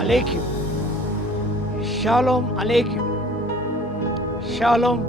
Aleichem. Shalom Aleichem. Shalom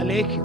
Aleichem.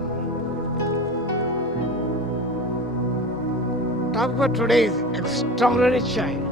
Topic for today is extraordinary child.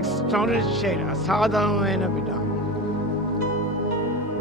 Extraordinary child, అసాధారణమైన బిడ్డ.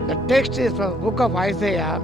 The text is from the book of Isaiah,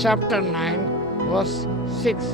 chapter 9, verse 6.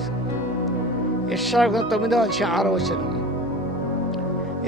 యెషయా 9:6.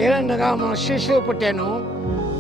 ఏలనగా మన శిశువు పుట్టాను,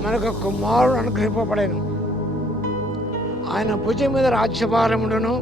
మనకు కుమారుడు అనుగ్రహింపబడెను, ఆయన భుజం మీద రాజ్యభారముండును.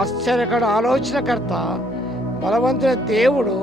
ఆశ్చర్యకర ఆలోచనకర్త, బలవంతుల దేవుడు,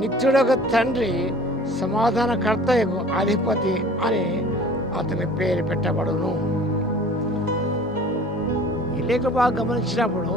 నిత్యుడొక తండ్రి, సమాధానకర్త అధిపతి అని అతని పేరు పెట్టబడును. ఈ లేఖ బాగా గమనించినప్పుడు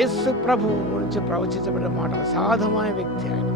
యేసు ప్రభు గురించి ప్రవచించబడిన మాట, సాధమైన వ్యక్తి ఆయన,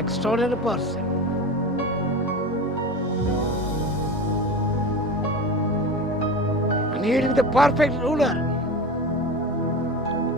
extraordinary person. And he is the perfect ruler,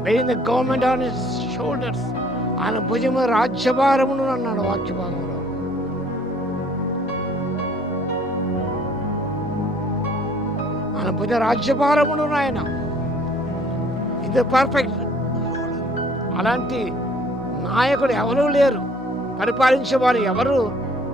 bearing the government on his shoulders. ఆయన భుజము రాజ్యభారమును అన్నాడు వాక్య భాగంలో. ఆయన భుజ రాజ్యభారమును ఆయన, ఇది పర్ఫెక్ట్. అలాంటి నాయకుడు ఎవరూ లేరు, పరిపాలించేవారు ఎవరు.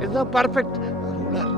Is the perfect ruler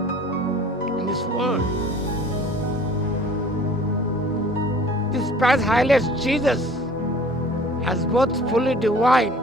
in this world. This passage highlights Jesus as both fully divine,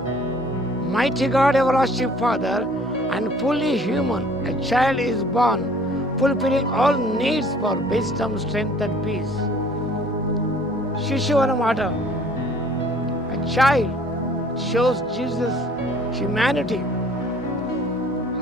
mighty God, everlasting Father, and fully human. A child is born, fulfilling all needs for wisdom, strength, and peace. శిశువు అన్నమాట, a child shows Jesus humanity.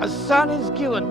A son is given.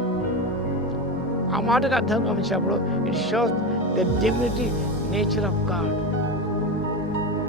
ఆ మాటకు అర్థం గమనించినప్పుడు it shows the divinity nature of God.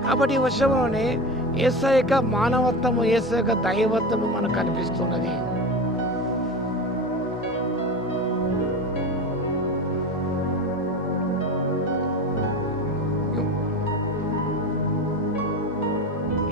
కాబట్టి ఈ వర్షంలోనే యేసయ్య యొక్క మానవత్వము, యేసయ్య యొక్క దైవత్వము మనకు కనిపిస్తున్నది.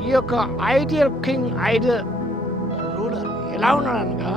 ఈ యొక్క ఐడియల్ కింగ్, ఐడియల్ రూలర్ ఎలా ఉన్నాడనగా,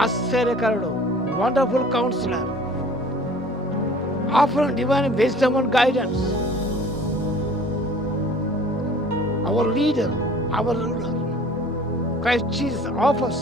ఆశ్చర్యకరుడు, wonderful councillor, offering divine wisdom and guidance. Our leader, our ruler, Christ Jesus offers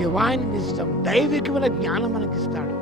divine wisdom, దైవికమైన జ్ఞానం మనకిస్తాడు.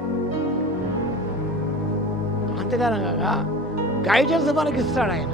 అంతేకానగా గైడెన్స్ మనకిస్తాడు ఆయన.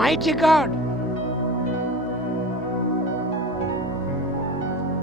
Mighty God,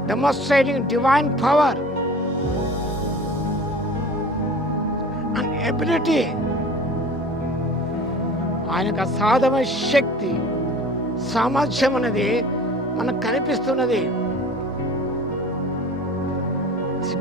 demonstrating divine power and ability. ఆయనకు అసాధ్యమైన శక్తి, సామర్థ్యం అనేది మనకు కనిపిస్తున్నది.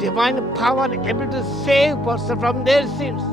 Divine power, ability to save person from their sins.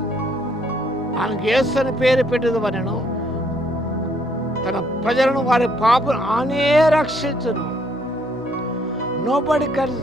ఆయనకు యేసు అని పేరు పెట్టదు మనను, తన ప్రజలను వారి పాపను ఆనే రక్షించును. Nobody can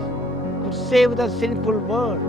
save the sinful world.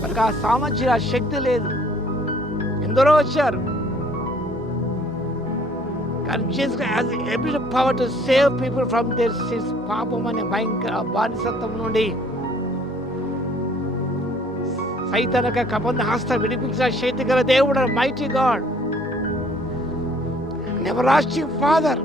మనకు ఆ సామర్థ్యం, ఆ శక్తి లేదు. ఎందరో వచ్చారు, కానీ Jesus has the ability, power to save people from their sins. పాపం అనే భయంకర బానిసత్వం నుండి, సైతానిక కబంధ హస్తం విడిపించిన శక్తి గల దేవుడు, mighty God, everlasting Father,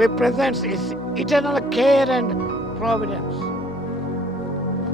represents his eternal care and providence.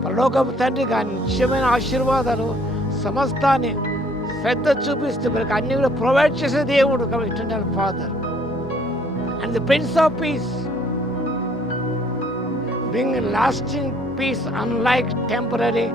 పరలోకపు తండ్రి గాని నిత్యమైన ఆశీర్వాదాలు సమస్తాన్ని శ్రద్ధ చూపిస్తూ మనకు అన్ని కూడా ప్రొవైడ్ చేసే దేవుడు eternal father. And the prince of piece, bring lasting peace unlike temporary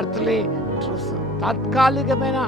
earthly truths. తాత్కాలికమైన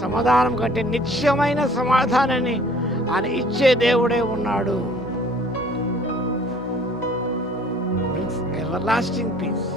సమాధానం కంటే నిత్యమైన సమాధానాన్ని ఆయన ఇచ్చే దేవుడే ఉన్నాడు. Everlasting piece.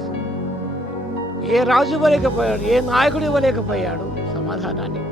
ఏ రాజు ఇవ్వలేకపోయాడు, ఏ నాయకుడు ఇవ్వలేకపోయాడు సమాధానాన్ని.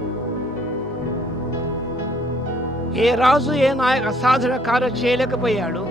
ఏ రాజు, ఏ నాయకు అసాధారణ కార్యం చేయలేకపోయాడు.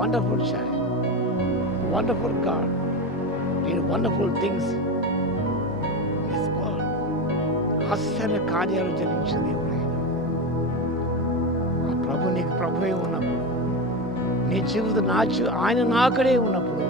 Wonderful child, wonderful God, did wonderful things ఆశ్చర్య కార్యాలు జరిగించిన దేవుడు ఆయన. ఆ ప్రభు నీకు ప్రభువే ఉన్నప్పుడు, నీ జీవితం ఆయన నాకడే ఉన్నప్పుడు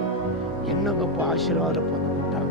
ఎన్నో గొప్ప ఆశీర్వాదాలు పొందుకుంటాం.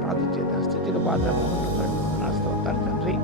ప్రార్థన చేద్దాం. స్థితికి స్తోత్రాలు తండ్రి.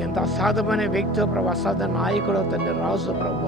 ఎంత అసాధమైన వ్యక్తితో ప్రభు, అసాధ నాయకుడు తండ్రి, రాజు ప్రభు,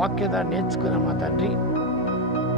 వాక్యత నేర్చుకున్న మా తండ్రి,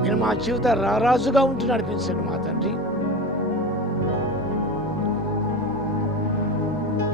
మీరు మా జీవిత రారాజుగా ఉంటూ నడిపించండి మా తండ్రి.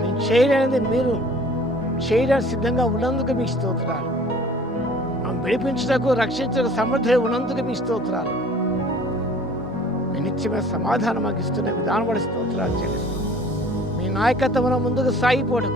మేము చేయలేనిది మీరు చేయడానికి సిద్ధంగా ఉన్నందుకు మీకు స్తోత్రాలు. మేము విడిపించటకు రక్షించకు సమర్థులు ఉన్నందుకు మీకు స్తోత్రాలు. మీ నిత్యమైన సమాధానం మాకు ఇస్తున్న విధానం పడి స్తోత్రాలు చెల్లిస్తాం. మీ నాయకత్వంలో ముందుకు సాగిపోవడం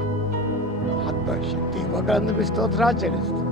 ఆత్మశక్తి ఇవ్వగలందుకు స్తోత్రాలు చెల్లిస్తాం.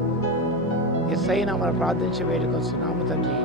యేసయ్య నామమున ప్రార్థించి వేడుకొస్తున్నాము తండ్రి.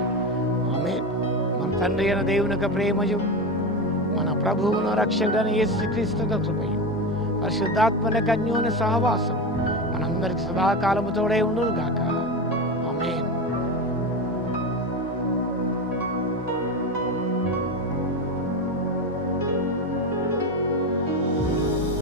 ఆమేన్. మన తండ్రి అయిన దేవుని యొక్క ప్రేమయు, మన ప్రభువును రక్షకుడైన యేసుక్రీస్తు యొక్క కృపయు, పరిశుద్ధాత్మ యొక్క అన్యోన్య సహవాసం మనందరికి సదాకాలము తోడై ఉండును గాక. ఆమేన్.